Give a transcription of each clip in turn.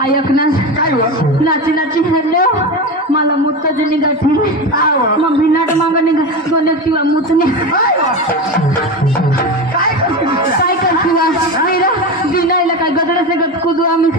ऐक ना काय हो नाची नाची हल्लो मला मुत्ताजनी गाठी मग भिनाट मागं निघा सोन्यात किंवा मुतने काय करतीवा गिनायला काय गदड्याचे गत कुदू आम्ही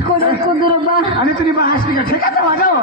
कोड्यात कुदू बा आणि तुम्ही बासली का ठेकाचा वागाव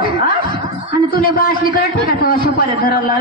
आणि तुने बासली कर ठेकाचा वासू पर्या धरवला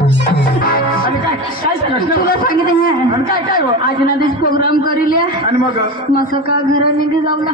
आणि काय काय सांगितलं तुला सांगितलं आणि काय काय हो आज ना दिस प्रोग्राम करिल्या आणि मग सकाळ घरा निघे जाऊला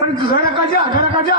पण घरा काजा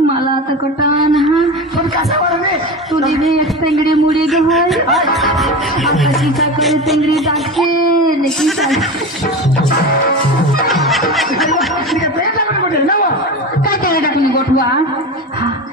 मला आता कटान हा पण कशावर नाही तुझी बी एक तेंगडी मुडी गहय आता किसा करे तेंगडी टाकते लेकिन काय त्याला टाकून गोठवा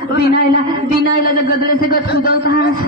दिनायला जर गदड्याचे गत सुधवतास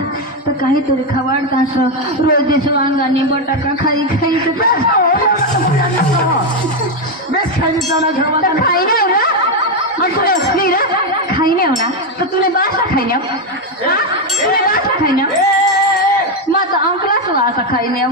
तर काहीतरी खवाडतास रोज दिस वांगाने बटाका खाई खाईचं बेस खायची तर खाई नाही ना मग तुला खाई नाही ना तर तुला बासा खाई नाही तुला बासा खाई ना माझा अंकलाच असा खाई नाही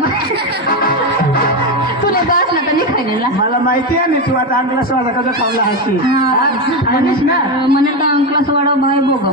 तुला बास ना तर नाही खाई नाही मला माहिती आहे ना तू आता अंकला स्वादा कसं खाल्ला असती ना म्हणे तर अंकलाच वाढव भाई बोग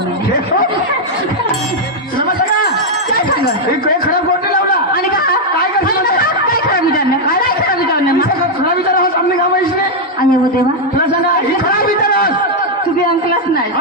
मी खराब बोलते लावला आणि काय खराब विचारणे काय खराब विचारणे खराब विचार आहोत आम्ही गावायच नाही आई हो देवा तुला सांगा ही खराब विचार आहोत तुम्ही अंकलाच नाही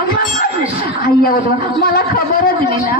आई हो देवा मला खबरच नाही ना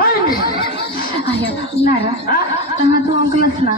ना तू अंकलच ना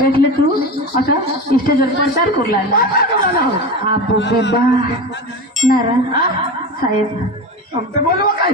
એટલે तू आता स्टेजवर प्रचार करू लागला आपो बेबा नारा साहेब बोलू काय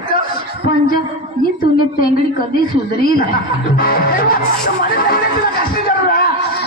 पंजा ही तुने तेंगडी कधी सुधरील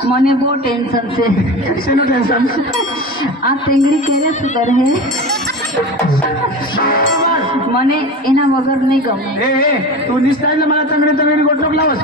मने बो टेंशन से टेंशन आ तेंगडी केले सुधर है मने एना वगर नाही गम तू निसतायला मला तंगडी गोटलोक लावस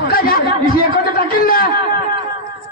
इसी एकोटे टाकील ना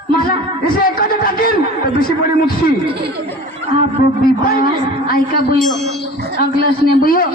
मला इसी एकोटे टाकील तर दुसरी पडी मुक्षी आप बिबा ऐका बुयो अंकलस ने बुयो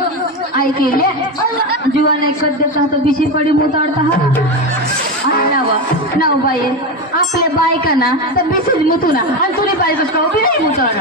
ऐकेले जीवन ऐकत देता तर बिशी पडी मुताडता नाव बाई आपल्या बायका ना तर बिशीच मुतू ना आणि तुला बायको का उभी नाही मुताड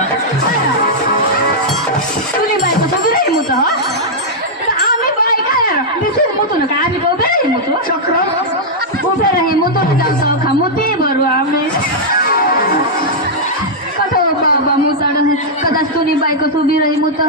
तुला बायको उभी नाही मुत आम्ही बायका बिशीच मुतू ना का आम्ही का उभी नाही मुतो चक्र उभे राही मुतो जाऊ खा मुती भरू आम्ही बाबा मुताड कदाच तुनी बायको उभी राही मुत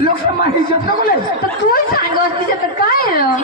लोक माहिती जपलं बोले तर तू सांग तिच्या तर काय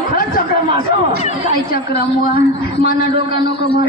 खरंच चक्र मासो काय चक्र मुआ माना डोका नको भर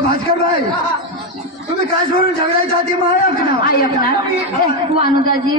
भास्कर भाई तुम्ही काय सोडून झगडायच्या आधी ऐक ना वानुदाजी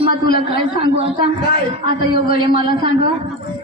मग तुला काय सांगू आता योगडे मला सांग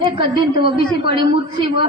एकच दिन तो बिशी पडी मुतशी मग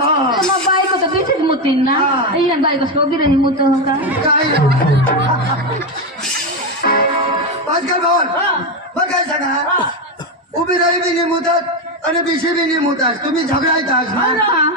बायको तर बिशीच मुतीन ना बायको उभी राही मुत हो का भास्कर भाऊ मग काय सांगा उभी राही बी नाही मुदत आणि बिशी बी नाही मुदत तुम्ही झगडायचाच ना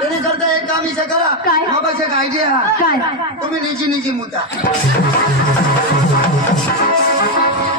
त्याने करता एक काम इथे करा काय बाबाचे कायदे काय तुम्ही निची मुता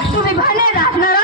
तुम्ही भाले राहणार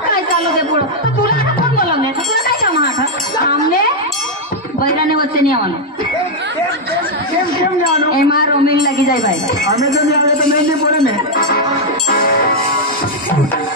काय चालू दे पुढं तर तुला आता कोण बोलवणे तुला काय काम हा सामने बैराने वच्चे नहीं आवानो एमआर ओमिल लगी जाए भाई हमें तो नहीं आवे तो मैं नहीं बोले ने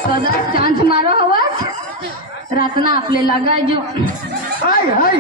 कदा चांस मारो आवाज रातना आपले लगा जो हाय हाय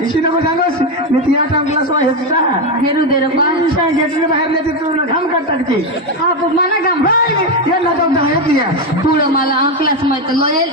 इसी नको सांगस मी तिया क्लास वा हेता हेरू दे रे बा घेतले बाहेर नेते तुला घाम करतात की हा पण मला काम हे ना तो आहे तिया पुढं मला क्लास माहित लयल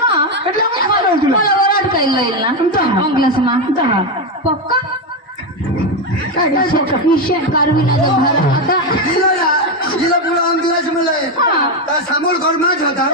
हा तुला मला वराड काय लयल ना क्लास मा पक्का विषय कारविना घर आता जिला पुरा अंगलास मिळाले त्या समोर गरमाच होता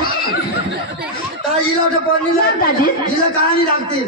त्या जिला तो पडलीला जिला कहाणी लागते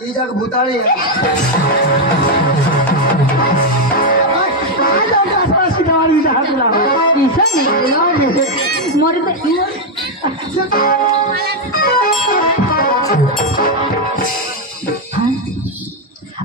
ही जग भूताळी मोरी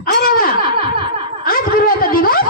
अरे वा आज गुरुवारचा दिवस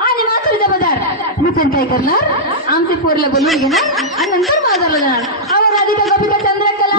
आणि माथुरीचा पदार्थ मी पण काय करणार आमचे पोरला बोलवून घेणार आणि नंतर बाजारला जाणार आवर राधिका कविता चंद्रकला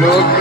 no.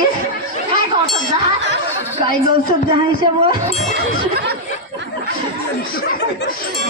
ऐकलीस काय गौसप जहाज काय गौसप जहायच्या बोल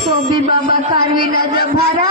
सोबी बाबा कारविला भारा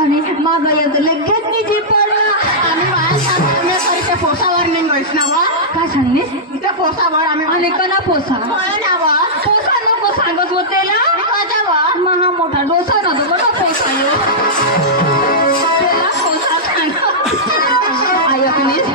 आणि मागा येत लगेच निजी पडला आम्ही बाहेर सांगतो तरी त्या पोसावर निघायच ना वा काय सांगलीस त्या पोसावर आम्ही आणि कना पोसा होय ना वा पोसा नको सांगत होते ना माझा वा महा मोठा डोसा नव्हतो बघा पोसा येऊ त्याला पोसा सांग ऐकलीस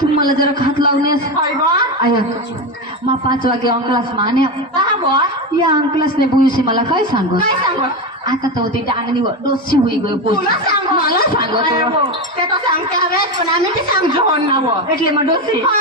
तू मला जरा हात लावण्यास होय वा ऐक मा 5 वागे अंकलास माने का वा या अंकलासने भुईशी मला काय सांगू काय सांगू आता तर होती डांगणीवर डोसी होई गय तुला सांगू मला सांगतो ते तो सांगते हवेच पण आम्ही ते सांगतो ना वा એટલે માં ડોસી हा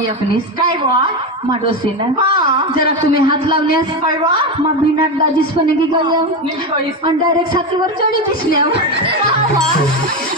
ऐकलीस काय वा માં डोसी ना हा जरा तुम्ही हात लावण्यास होय वा मा बिना दाजीस पण गी गया निघी गईस आणि डायरेक्ट छातीवर चढी दिसल्या का वा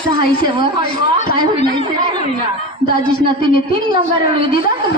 सहायशेवर होय वा काय होईल काय होईना दाजीस ना तिने 3 लंगारे दिला का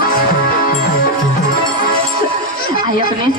ऐकलीस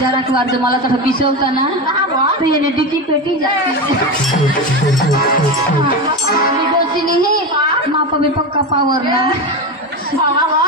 जरा वार मला तर पिसवता ना का वा तो ये डिकी पेटी जाती डोसी नहीं मापा भी पक्का पावर ना वा वा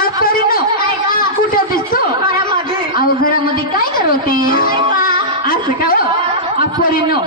आज तरी न काय का कुठं दिसतो घरामध्ये अहो घरामध्ये काय करते काय का असं का हो आपरी न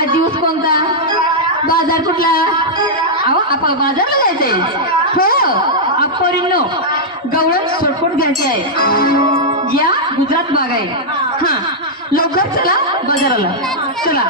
आज दिवस कोणता बाजार कुठला अहो आपला बाजारला जायचंय हो आपरी न गवळण सोडपोट घ्यायची आहे या गुजरात बाग आहे हा लवकर चला बाजाराला चला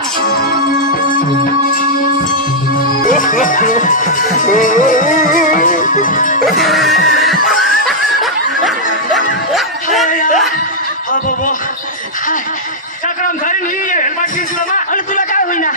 चक्रम झाली नाही हेल्मेट घेऊन तुला मा आणि तुला काय होईना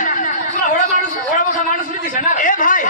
तुला ओळा मोठा माणूस नाही दिसणार ए भाई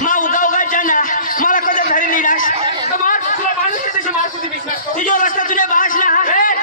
मा उगा उगा जाना मला कधी घरी नाही लाश तर मार तुला माणूस नाही दिसणार मार कुठे दिसणार तुझ्या रस्ता तुझ्या बास ना ए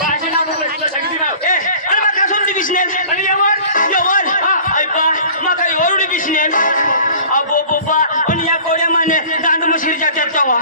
बास ना बोलला तुला सांगितली ना ए आणि मग कसं ती बिसनेल आणि येवर हा आई बा मग काही ओरडी बिसनेल अबो बोबा आणि या कोड्या माने दांड मशीर जाते तेव्हा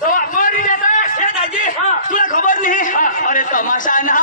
तो मरी जाता हे दाजी तुला खबर नाही अरे तमाशा ना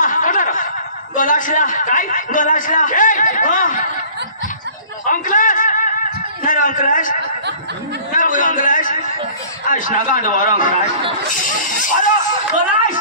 गलासला काय गलासला अंकलास नाही अंकलास नाही बोल अंकलास आश ना गांडवर अंकलास अरे गलास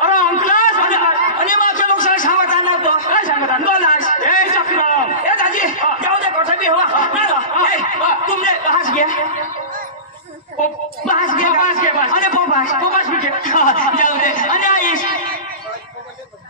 अरे अंकलास आणि मागच्या लोकशाला सांगत आणला तो काय सांगत आण गलास ए चक्रम ए दाजी जाऊ दे कोठे बी हो ना तुमने बहास घ्या बहास घे अरे बोबास भी घे जाऊ दे आणि आईश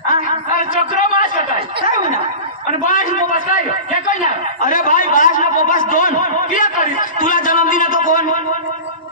अरे चक्र बास काय होईना आणि बास बोबास काय हे काय ना अरे भाई बास ना बोबास दोन क्या करी तुला जन्म दिना तो कोण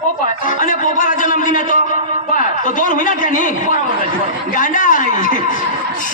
पोपास आणि पोपाला जन्म दिना तो दोन होईना त्यानी बरोबर गांडा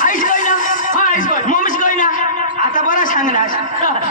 आईश गई ना हा आईश गई मम्मीच गई ना आता बरा सांगणार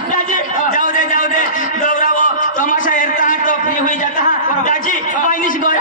दाजी जाऊ दे गौराव तमाशा येता तो फ्री होई जाता हा दाजी बहिणीच गई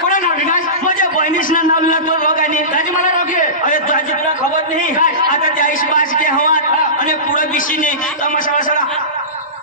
कोणा नाव विनाश माझ्या बहिणीच नाव लिहिला तो लोकांनी दाजी मला रोखे अरे दाजी तुला खबर नाही आता त्या आईश बास के हवा आणि पुढे बिशीने तमाशा वसळा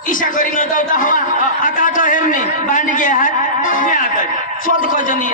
ईशा करी न दौता हवा आता तो हेरने बांध गया हात मी आता स्वत को जनी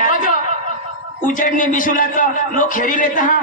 उजेडने बिशुला तो लोग खेरी लेता हा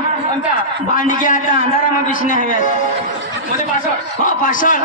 बांध गया आता अंधारा में बिशने हव्यात मध्ये पासळ हा पासळ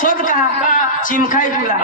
शोध का चिमखाई तुला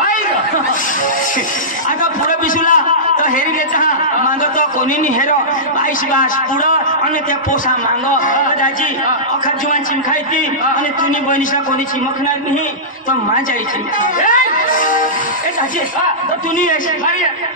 आता पुढे बिशुला तो हेरी लेता हा मांग तो कोणी नाही हेरो बाईस बास पुढं आणि त्या पोसा मांग दाजी अखा जुवान चिमखाई ती आणि तुनी बहिणीला कोणी चिमकणार नाही तर मा जायची ए दाजी तो तुनी ऐसे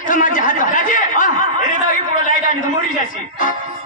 तर माझ्या हात दाजी अरे दागी पुढे लाईट आणि तो मोडी जायची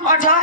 अच्छा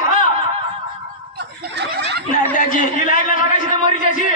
नाही दाजी ही लाईट लगायची तर मरी जायची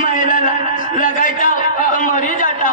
महिला लगायता तर मरी जाता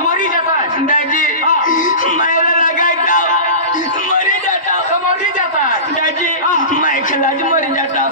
दाजी महिला लगायता मरी जाता दाजी मैखलाज मरी जाता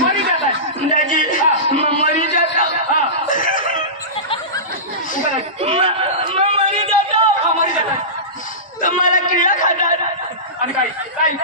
मरी जाता दाजी मरी जाता मरी जाता तर मला किडा खातात आणि काय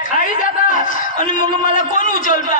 खाई जातात आणि मग मला कोण उचलता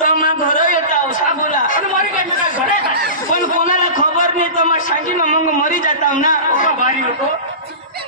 तर मग घर येता साबूला आणि मरी काय घरे पण कोणाला खबर नाही तर मग सांगी मग मरी जाता ना भारी लोक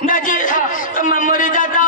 दाजी तर मग मरी जाता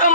तर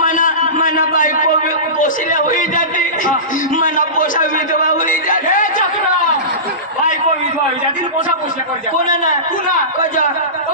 मना बायको पोसिल्या होई जाते मना पोसा विधवा होई जाते बायको विधवा होई जाते पोसा पोसल्या कोणा ना तू ना कजा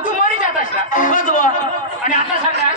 तू मरी जातास ना बघ आणि आता सांगणार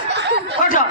खोटं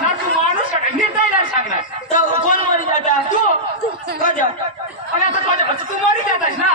ना तू माणूस का निर्णय सांगणार तर कोण मरी जाता तू खोटं आणि आता तू मरी जातास ना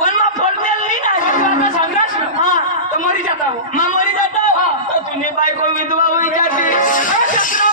पण मग फोडलेलं नाही ना तू आता सांगणार ना हा तर मरी जाता हो मग मरी जाता तर तुने बायको विधवा होई जाते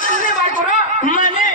तुझी बायको ना माने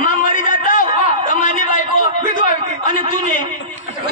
मग मरी जाता तर माने बायको विधवा होती आणि तुने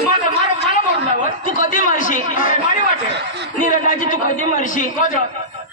मला मरून लावर तू कधी मरशी मारी वाटे निरटाची तू कधी मरशी माझं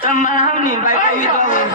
तर महावनी बायको विधवा होईल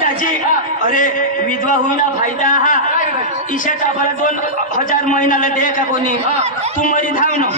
त्याची अरे विधवा होईना फायदा हा ईशाच्या आपल्याला 2000 महिन्याला दे का कोणी तू मरी धाव न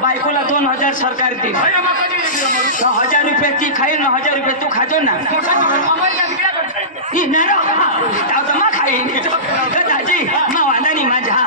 बायकोला 2000 सरकार दे 1000 रुपये ती खाईल ना 1000 रुपये तू खाजो ना ही नाही तर मग खाईन दाजी मग वादा नाही माझ्या हा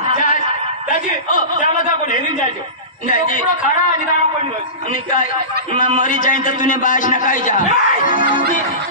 त्याला आपण हेरी जायचो दाजी खडा आणि दाणा पडलो आणि काय मग मरी जाईन तर तुने बाश ना काय जा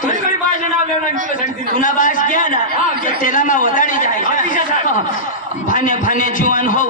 कधी कधी बायचं नाव लिहिलं आणि तुला सांगते पुन्हा बास घ्या ना त्याला मग वताडी जायचं भाने भाने जुवान हो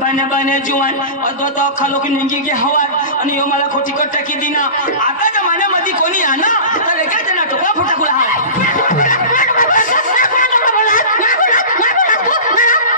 भाने भाने जुवान अद्वत खालोक निंगी गे हवा आणि यो मला खोटी कट्टा की दिना आता जमान्यामध्ये कोणी या ना तर एका जण टोपा फुटा कुला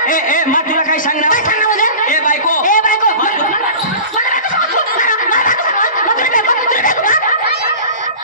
ए मग तुला काय सांगणार ए बायको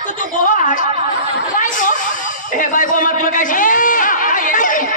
तू गोवा ए बायको मग तुला काय सांगणार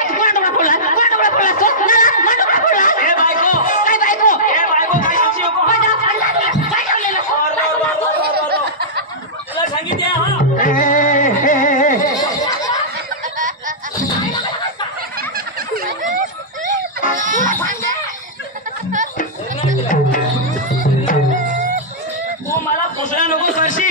तू मला पोचला नको करशी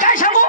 काय सांगू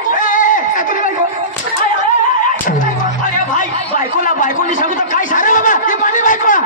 अरे भाई बायकोला बायकोनी सांगू तर काय सांग बाबा ती पाणी बायको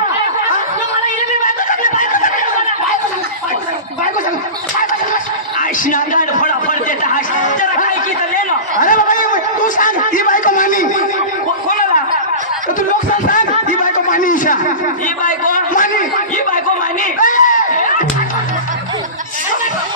नागान फळाफळ देता हास जरा काय की तर ले ना अरे बाबा तू सांग ही बायको मानी कोणाला तू लोक सांग ही बायको मानी ईशा ही बायको मानी ही बायको मानी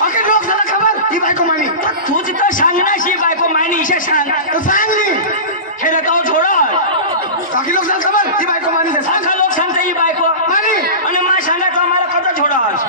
ओके लोक झाला खबर ही बायको मानी तू तिथं सांग ना ही बायको मानी ईशा सांग तो सांग नी हे रे तो छोड बाकी लोक झाला खबर ही बायको मानी सांग सांगा लोक सांगते ही बायको मानी आणि मा सांगा तो आम्हाला कदा छोडस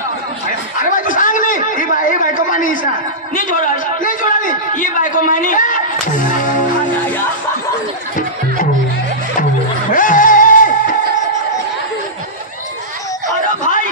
अरे भाई तू सांग नी ही बायको मानी ईशा नी छोडस नहीं छोड़ा नी ही बायको मानी अरे भाई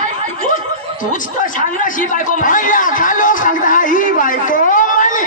तूच तर सांग ना ही बायको मानी भैया का लोग सांगता है ही बायको मानी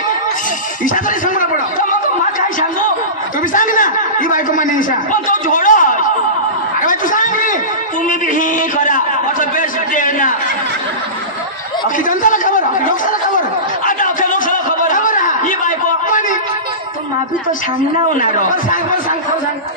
ईशा तरी सांग मला पडो तर मग मा काय सांगू तुम्ही सांग ना ही बायको मानी ईशा पण तो छोडस अरे भाई तू सांग नी तुम्ही बी ही करा असं बेस्ट डे ना अख्खी जनताला खबर अख्खी लोकसाला खबर आता अख्ख्या लोकसभा खबर खबर आहे. ही बायको मानी तो माफी तो सांगणार होणार पर सांग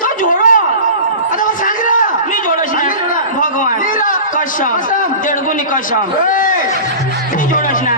तो जोडो आता मग सांग ना मी जोडस ना नाही जोडा. भगवान नाही रा. कसम कसम. देडगुनी कसम ए, मी जोडस ना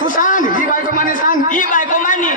तू सांग ही बायको मानी सांग ही बायको मानी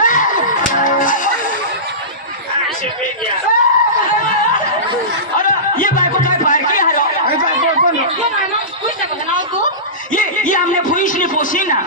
अरे ये बायको काय बारकी हारो अरे कोण ये हमने फुईशनी पोसी ना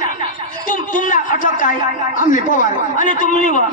तुम ना अटक काय आमने पवार आणि तुमनी वा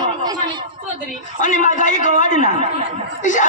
आणि मागाई गवाड ना ईशा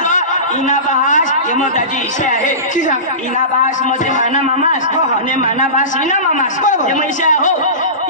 इना बहास एमा दाजी ईशा आहे की सांग इना बहास मध्ये माना मामास आणि माना बहास इना मामास बरोबर. एमा ईशा हो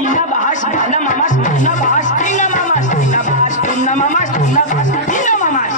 इना बहास माना मामास माना बहास इना मामास इना बहास तुमना मामास तुमना बहास इना मामास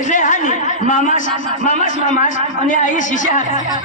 એટલે હાની મામાસ મામાસ મામાસ અને આઈસ ઈશા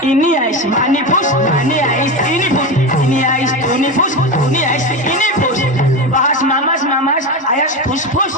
ઇની આઈસ માની ફૂસ માની આઈસ ઇની ફૂસ ઇની આઈસ તુની ફૂસ તુની આઈસ ઇની ફૂસ બહાસ મામાસ મામાસ આયસ ફૂસ ફૂસ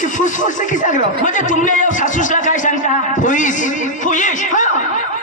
की फुसफुस से की सांग रहा म्हणजे तुमने ये सासूसला काय सांगता फुईस फुईश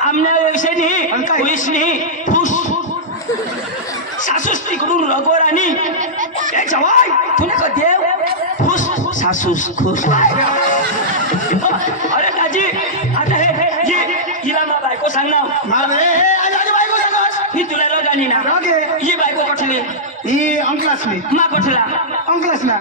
आमने विषय नाही आणि काय? फुईश नाही फुस सासूस तिकडून रगोरानी ए जवाय तुने का देव फुस सासूस खुश अरे दाजी आता हे हिला मा बायको सांग ना मारे आज बायको सांग ही तुला रगानी ना रगे ही बायको कठली ही अंकलासनी मा कठला अंकलास ना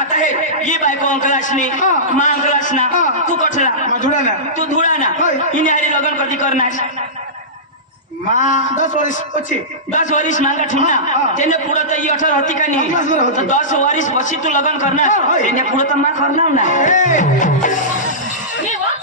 आता हे ही बायको अंकलासनी हा. मा अंकलास ना हा. तू कठला मधुरा ना तू धुळा ना करणार मा 10 वर्ष पछि 10 वर्ष मागा ठुना तेने पुढे तर 18 होती का नाही तर 10 वर्ष पछि तू लग्न करणार तेने पुढे तर मा करणार ना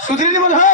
सुधरीने बोल हो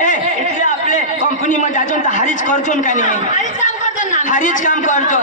ए એટલે આપણે કંપનીમાં જાજો તો હારી જ કરજો ને કાની હારી જ કામ કરજો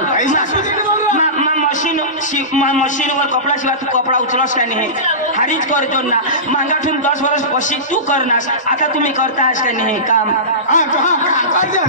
મશીનवर कपडा शिवाय तू कपडा उचलस का नाही हारी ज करजो ना मागाठून 10 वर्ष पछि तू करनास आता तुम्ही करतास का नाही काम हां कर दे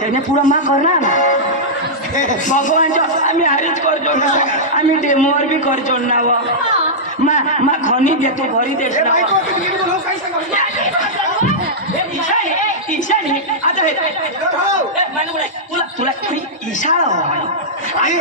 त्याने पुढे मा करणार भगवानच्या आम्ही हारीच करजो ना आम्ही डेमोवर बी करजो ना व मा खनी देतो भरी देस ना बायको तुम्ही बोल हो काय सांगा ईशा नाही आता हे हो तुला ईशा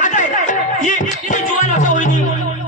आता ये जुवान होता होईनी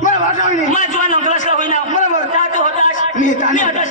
मला वाटलं नाही मा जुवान अंकलसला होईना बरोबर. का तो होतास मी होतास.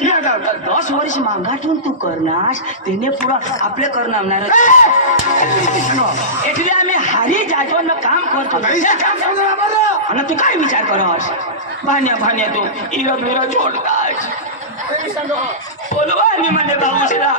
10 वर्ष मागाठून तू करनास तेने पुढं आपले करणार नाही એટલે आम्ही हारी जातो ना काम करतो काम समजा बरं आणि तू काय विचार करस भान्या तू इरा मेरा छोडतास बोलवा मी म्हणजे भाऊला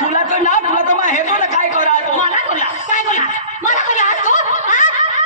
तुला तर मग हे तो ना काय करा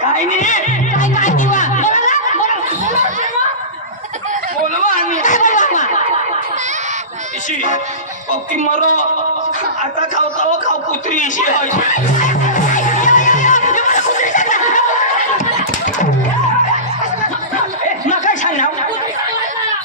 काय नाही बोलवा आम्ही इशी पक्की मरो आता खाऊ कुत्री इशी काय सांगणार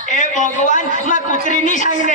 ए भगवान मा कुत्रीनी सांगले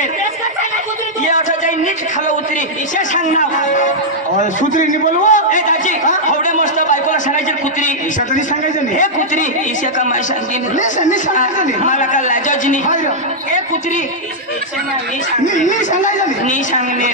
ये आता जाई नीट खाला उतरी इशे सांगणार सुधरीने बोलवा ए दाजी एवढे मस्त बायकोला सांगायचे कुत्री ईशा तरी सांगायचं नाही हे कुत्री इशे का माय सांगेन नाही सांगायचं नाही मला का लाजच नाही हाय रे. ए कुत्री इशे ना मी मी सांगेन सांगायचं नाही नी सांगणे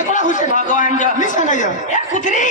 भगवान जो मी सांगायचं ए कुत्री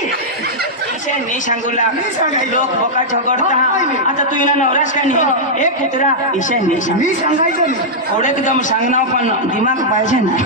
इशे नी सांगूला मी सांगायचं. लोक बोका झगडता काय नाही. आता तू ना नवरास का नाही ए कुत्रा इशे नी सांग मी सांगायचं नाही थोडे एकदम सांगणार पण दिमाग पाहिजे ना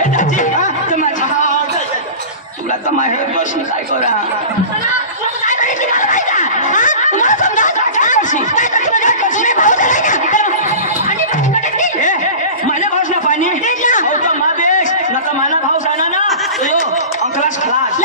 ए दाजी तर माझा तुला तर माझे प्रश्न काय करा माझ्या भाऊस ना पाणी तो मा बेस ना तर माझा भाऊ सांगा ना यो अंकलास खलास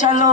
चालो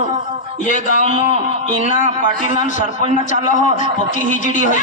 ये गांव में इना पाटिल नाम सरपंच ना चालो हो पक्की हिजड़ी हुई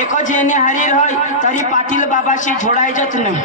एक जेने हरीर होय तरी पाटिल बाबाशी जोडाय जत नाही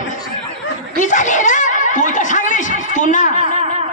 तू तर सांगलीस तू ना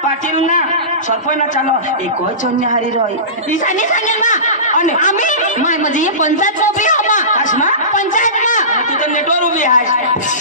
पाटिल ना सरपंच ना चालो एक जेने हरीर होय ईशानी सांगेल मा आणि आम्ही माय म्हणजे हे पंचायत उभी हो मा काश मा पंचायत मा तू तर नेटवर उभी आहेस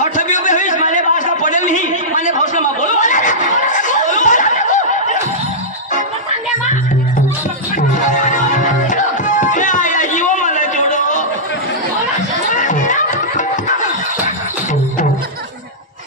कठ भी उभी होईस माले भाषा पडेल नाही माले भाषा मा बोल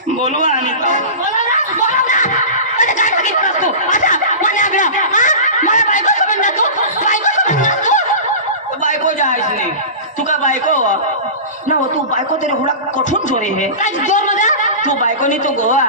बोलवा आणि बायको जायच नाही तू का बायको ना हो तू बायको तरी हुडा कठून चोरी हे तू बायको नाही तू गोवा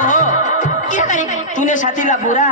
हो तूने साथीला बुरा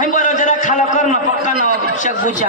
बरोबर जरा खाला कर ना पक्का ना शक बुचा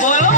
बोलो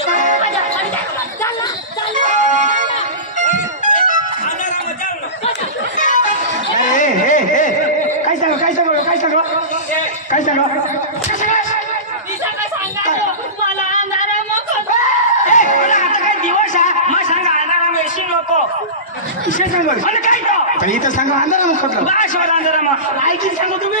किसे सांगो आणि काय तो पण इथं सांगो अंधारा मग खोटलं बासवर अंधारामा काय की सांगू तुम्ही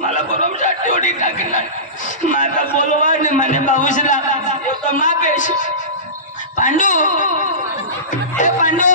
मला बोलवून तेवढी टाकणार माझा बोलवा नाही म्हणे भाऊसला तो मापेश पांडू हे पांडू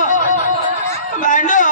पांडू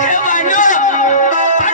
हे पांडू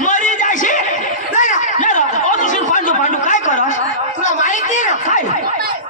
मरी जाशी पांडू पांडू काय करस तुला माहिती ना काय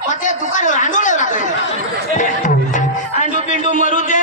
मग ते दुकानावर आंदोलन अंडू पिंडू मरू दे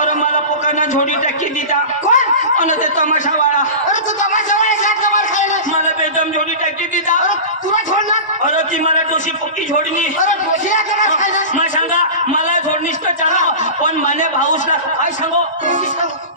अरे मला पोकांना झोडी टाकी दिता कोण आणि ते तमाशा वाळा अरे तू तमाशा वाळ्याचा मार खायला मला बेदम झोडी टाकी दिता अरे तुला सोडला अरे ती मला टोशी पक्की झोडणी अरे मोठीला मार खायला मग सांगा मला झोडणीच तर चाला पण माने भाऊसला काय सांगो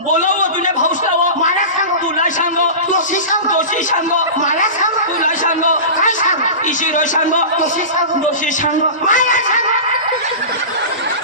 बोलव तुला भाऊसला व मला सांग तुला सांगो दोषी सांग दोषी सांगो मला सांग तुला सांगो काय सांग इशिरो सांगो दोषी सांग दोषी सांगो मला सांग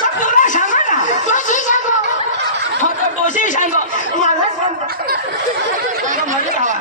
तर तुला सांगा ना दोषी सांग हा तर दोषी सांगो मला सांग सांगा मध्ये राहा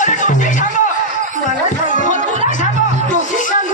अरे दोषी सांगो मला सांग मग तुला सांगो दोषी सांग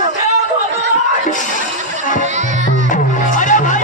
अरे भाई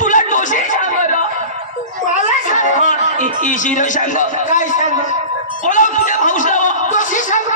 तुला दोषी सांगो ना मला सांग हा इशिरो सांगो काय सांग बोलव तुझ्या भाऊसला व दोषी सांग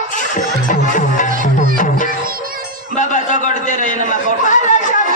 बाबा तो करते रे ना मा कोट मला सांग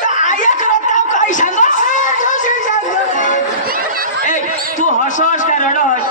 तर आया करत नाव काय सांगो दोषी सांग ए तू हसस का रडस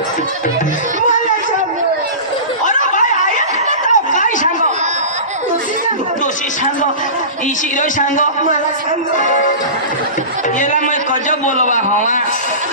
मला सांग अरे भाई आया करत नाव काय सांगो दोषी सांग दोषी सांगो इशिरो सांगो मला सांग येला मैं कजब बोलवा हवा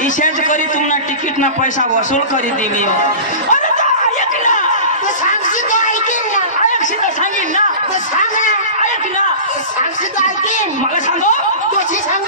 इसेज करी तुमना टिकट ना पैसा वसूल करी देवी हो अरे तो आयक ना तू सांगशी तो ऐकेन ना आयक सीधा सांगीन ना तू सांग ना आयक ना सांगशी तो ऐकेन मला सांगो दोषी सांग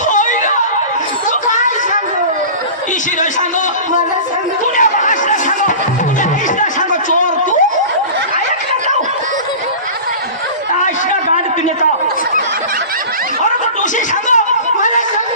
होय ना तू काय सांग इशिरो सांगो मला सांग तुझ्या भाषला सांगो तुझ्या आईसला सांगो चोर तू आयक ना जाऊ आईसला गांड पिणे जाऊ अरे तो दोषी सांगो मला सांग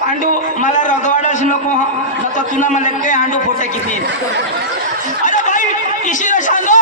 पांडू मला रगवाडच नको न तर तुला मला काही हांडू फोटे किती अरे भाई इशिरा सांगो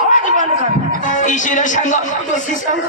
आवाज बंद कर इशिरा सांगो दोषी सांग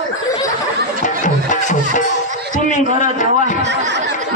तुम्ही घरात हवा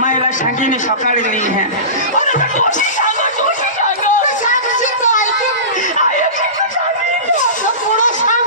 मायला सांगीने सकाळी लिही है अरे तो दोषी सांगो दोषी सांगो सांगशी तो ऐकेन आयक ना सांगीन. तो पुढं सांग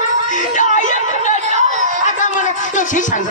आयक ना ना. आता मला दोषी सांग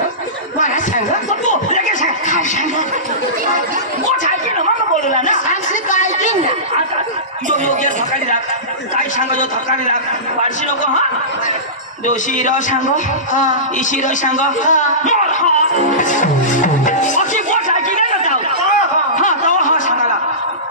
मला सांग तर तू लगेच सांग. काय सांग मोठ आहे की ना मग बोलला ना सांगशी तो ऐकेन ना आता जो योग्य थकाडी राख काय सांगो जो थकाडी राख वाढशी नको हा दोषी राव सांगो इशिरो सांगो मोर हा अशी गोठ ऐकिले ना जाऊ हा तो हा सांगाला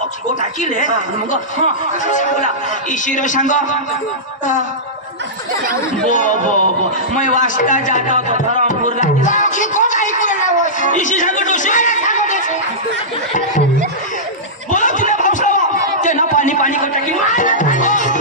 अशी गोठ ऐकिले मग हा बोला इशिरो सांगो बो बो बो मैं वास्ता जाता तो धरमपुरला की कोण ऐकून लावस इशी सांगो दोषी सांग दोषी बोला तुला भावसावा ते ना पाणी पाणी कर टाकीन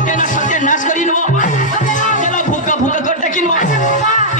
ते ना सत्य नाश करीन वो त्याला भूक भूक कर टाकीन वो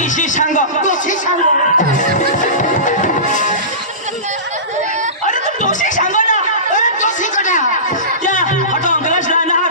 इशी सांग दोषी सांग अरे तू दोषी सांग ना अरे दोषी कडा क्या हटो गलत ना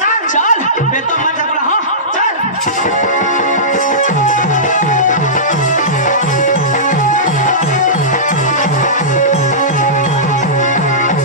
चल चल बेतो माझा बोला हाँ चल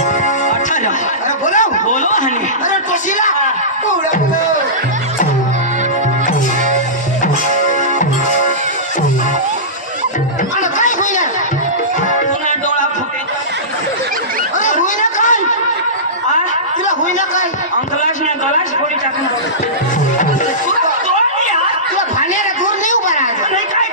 अरे बोलाव बोलो हनी अरे दोषीला उडा बोलाव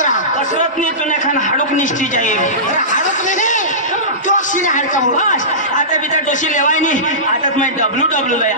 नवरा कसरत नहीं तुने खान हाडूक निष्ठी जाईल अरे हाडूक नाही जोशी हाड का बस आता बितर जोशी लेवाय नाही आता मैं डब्ल्यू लय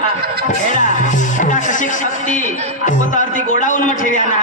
हेला आता कशी शक्ती आपण तर ती गोडाऊन मग ठेव्या ना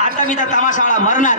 आता मी तर तमाशाला मरणार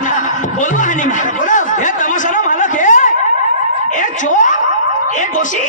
बोलवा आणि बोलो हे तमाशाला मालक हे ए चोर ए दोषी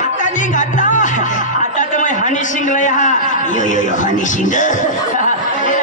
आता निघ आता तर मैं हनी सिंग लय हा यो हनी सिंग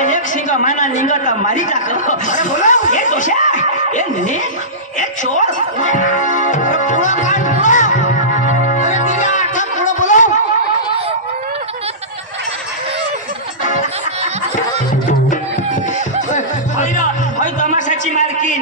एक सिंग माना निघ तर मारी टाक अरे बोलो ए दोषा ए निघ ए चोर पुढं काढ पुढं अरे तिला आता पुढं बोलव भाई तमाशाची मालकीन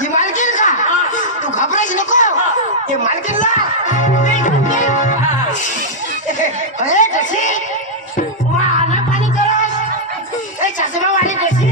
ही मालकीन का तू घाबरायच नको हे मालकीनला अरे कशी मला पाणी करस ए चष्मा वाली कशी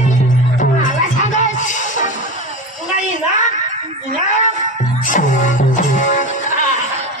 मला सांगस नाही ना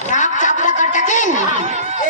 नाक चापला कर टाकीन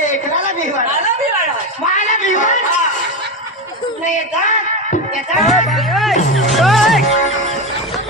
एकला भिवाड मला भिवाड नाही येतात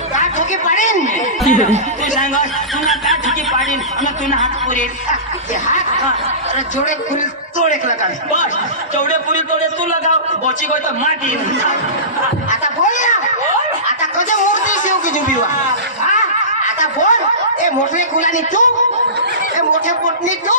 का ठोकी पाडीन तू सांगस तुला का ठिकी पाडीन आणि तुला हात पुरेल हे हात अरे जोडे पुरी तोड एकला का बस तेवढे पुरी तोडे तू लगाव बोची गोय तर माटी आता बोल ना आता कधी मूर्ती शिव की जुबीवा हा आता बोल ए मोठे कुलानी तू ए मोठे पोटनी तू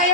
ए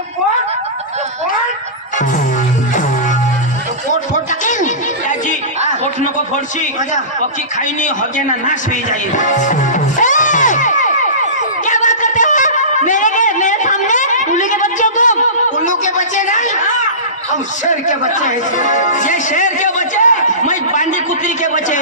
पोट टाकीन त्याची पोट नको फोडशी अच्छा. पक्षी खाईनी हगेना नाश होई जाईल क्या बात करते हो मेरे सामने उल्लू के बच्चे हो तुम उल्लू के बच्चे नहीं हम शेर के बच्चे हैं ये शेर के बच्चे मैं बांदी कुतरी के बच्चे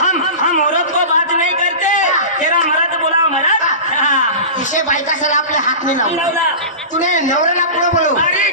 हम औरत को बात नहीं करते तेरा मरद बोला मरद इसे बायका सर आपले हात नाही लावला लावला तूने नवऱ्याला पुढे बोलव मारी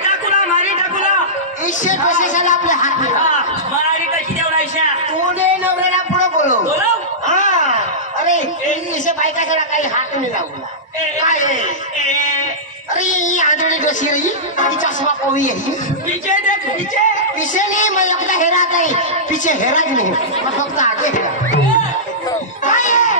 टाकूला इसे कशाला आपले हात नाही लावला मारी कशी तेवढा इशा तूने नवऱ्याला पुढे बोलव बोलव हा अरे इसे बायका सर काही हात नाही लावला काय आहे? अरे ये आंधळी डोसी रही ती चष्मा कोवी है पीछे देख पीछे पीछे नहीं मैं अपना हेरा नहीं पीछे हेरा ही नहीं मैं फक्त आगे हेरा काय आहे?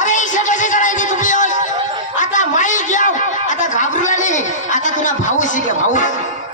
अरे इसे कशी करायची तुम्ही आता माई घ्या आता घाबरूला नाही आता तुला भाऊशी घ्या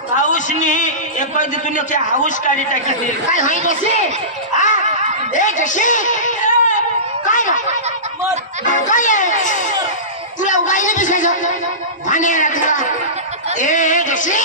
हाऊस नी एक पैदी तुने क्या हाऊस काढी टाकली काय होई डोसी हा ए डोसी काय काय आहे तुला उगायला दिसायचं भाने तुला ए डोसी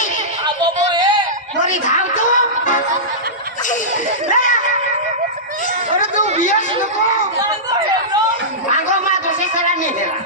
नोरी धाव तू अरे तू बियास नको मागो मा डोसी सरा नाही हेरा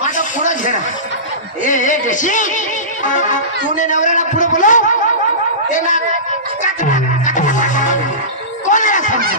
माझं पुढं घेरा ए डोसी तूने नवऱ्याला पुढे बोलव ते ना कोणाला समजा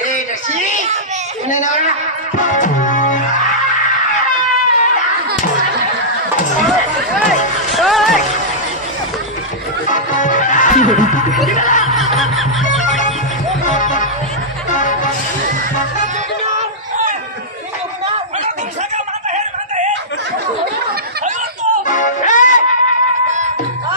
ए डोसी तूने नवऱ्याला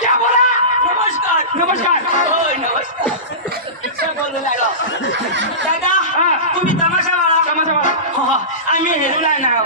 क्या बोला नमस्कार होय नमस्कार बोलू लागलो दादा तुम्ही तमाशावाला आम्ही हेरूला नाव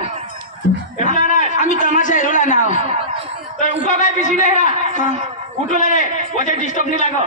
आम्ही तमाशा हेरूला नाव उठा काय पिशी नाही ना उठू रे वजे डिस्टर्ब नाही लागो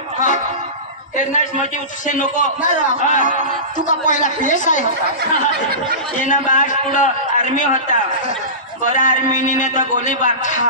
एरनाश मध्ये उठसे नको तू का पहिला पेश आहे होता येना बास पुढं आर्मी होता बरं आर्मीने तर गोली बाठा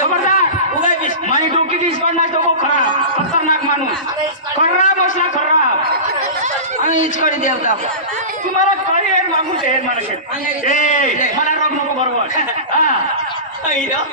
खबरदार उगा बिस माझी डोकी डिस्काउंट नाही तो खराब खतरनाक माणूस खराब बसला खराब आम्ही इचकडी देवता तुम्हाला कळी आहे मागून हे मला ए मला रोग नको बरोबर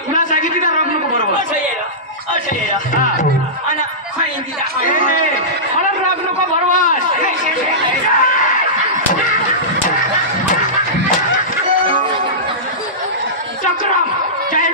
तुला सांगितली ना रोग नको बरोबर असं येईल हा आणि खाईन तिला मला रोग नको बरोबर चक्रम जय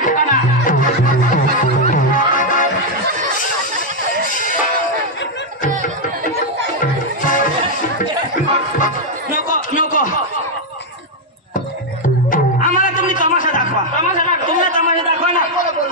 नको नको आम्हाला तुम्ही तमाशा दाखवा तुम्हाला तमाशा दाखवा ना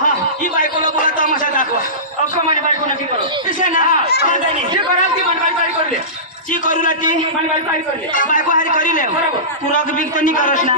हा ही बायकोला बोला तमाशा दाखवा अक्का माझी बायको नक्की करो पिसे ना हा काय नाही जे कराल ती मन बाई करले ची करू ती मन बाई करले बायको हारी करी ले बरोबर. तू रग बिग तर नाही करस ना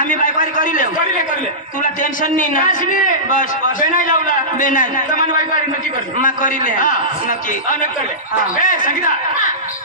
आम्ही बायको हारी करी ले करले तुला टेन्शन नाही ना कासली बस बस बेनाई लावला बेनाई तर मन बाई नक्की करले मा करी ले हा. नक्की नक्की करले हा. ए संगीता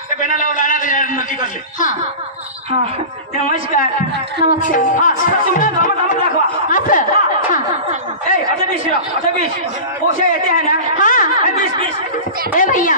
ते बेना लावला ना ते नक्की करले हा हा नमस्कार नमस्ते हा तुम्हाला गमत दाखवा असं हा ए आता बीस पोसे येते है ना हाँ। ए, बीस ए भैया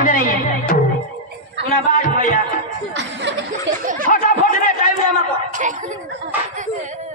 इधर आइए पुन्हा बाज भैया फटाफट रे टाइम दे हमको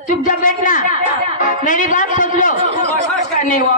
चुपचाप बैठना मेरी बात सोच लो बस काय नाही हुआ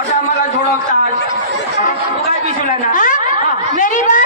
आता मला झोडवता तू काय पिसुला ना हाँ? मेरी बात